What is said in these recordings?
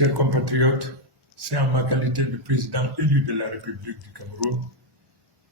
Chers compatriotes, c'est en ma qualité de président élu de la République du Cameroun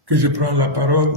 que je prends la parole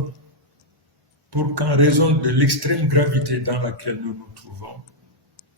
pour qu'en raison de l'extrême gravité dans laquelle nous nous trouvons,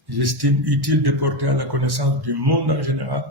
j'estime utile de porter à la connaissance du monde en général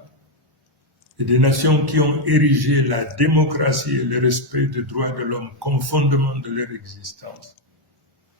et des nations qui ont érigé la démocratie et le respect des droits de l'homme comme fondement de leur existence,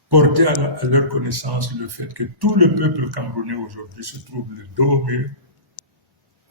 porter à leur connaissance le fait que tout le peuple camerounais aujourd'hui se trouve le dos au mur,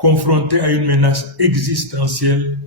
confronté à une menace existentielle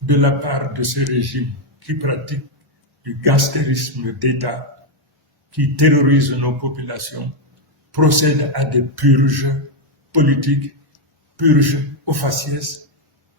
de la part de ce régime qui pratique du gangstérisme d'État, qui terrorise nos populations, procède à des purges politiques, purges au faciès,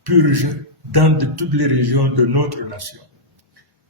purges dans toutes les régions de notre nation.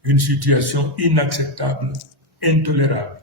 Une situation inacceptable, intolérable,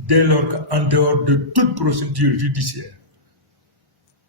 dès lors qu'en dehors de toute procédure judiciaire,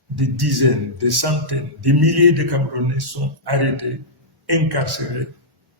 des dizaines, des centaines, des milliers de Camerounais sont arrêtés, incarcérés,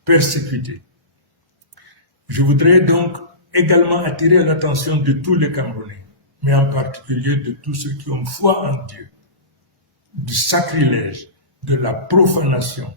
persécutés. Je voudrais donc également attirer l'attention de tous les Camerounais, mais en particulier de tous ceux qui ont foi en Dieu, du sacrilège, de la profanation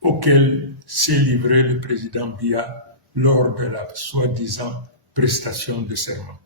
auquel s'est livré le président Biya lors de la soi-disant prestation de serment.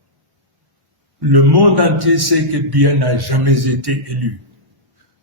Le monde entier sait que Biya n'a jamais été élu.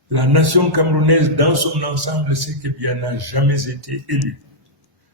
La nation camerounaise dans son ensemble sait que Biya n'a jamais été élu.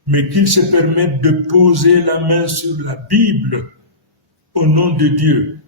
Mais qu'il se permette de poser la main sur la Bible au nom de Dieu.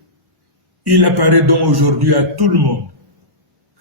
Il apparaît donc aujourd'hui à tout le monde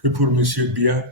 que pour M. Biya,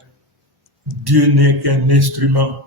Dieu n'est qu'un instrument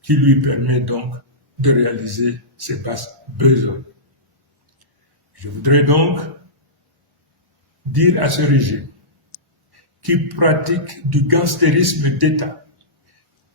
qui lui permet donc de réaliser ses basses besognes. Je voudrais donc dire à ce régime qui pratique du gangstérisme d'État,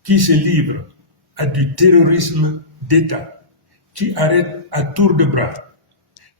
qui se livre à du terrorisme d'État, qui arrête à tour de bras,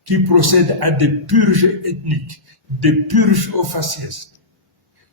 qui procède à des purges ethniques, des purges au faciès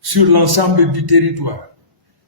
sur l'ensemble du territoire.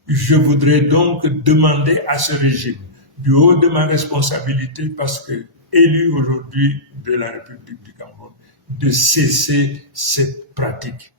Je voudrais donc demander à ce régime, du haut de ma responsabilité, parce que élu aujourd'hui de la République du Cameroun, de cesser cette pratique.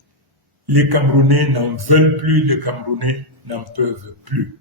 Les Camerounais n'en veulent plus, les Camerounais n'en peuvent plus.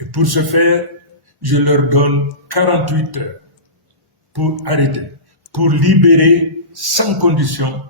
Et pour ce faire, je leur donne 48 heures pour arrêter, pour libérer sans condition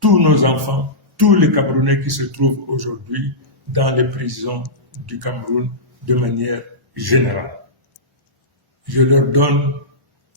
tous nos enfants, tous les Camerounais qui se trouvent aujourd'hui dans les prisons du Cameroun de manière générale. Je leur donne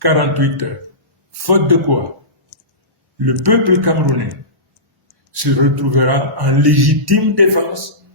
48 heures. Faute de quoi, le peuple camerounais se retrouvera en légitime défense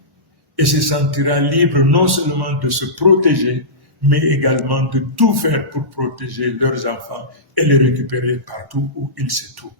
et se sentira libre non seulement de se protéger, mais également de tout faire pour protéger leurs enfants et les récupérer partout où ils se trouvent.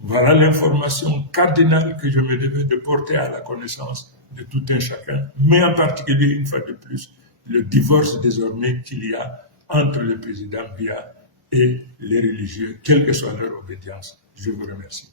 Voilà l'information cardinale que je me devais de porter à la connaissance de tout un chacun, mais en particulier, une fois de plus, le divorce désormais qu'il y a entre le président Biya et les religieux, quelle que soit leur obédience. Je vous remercie.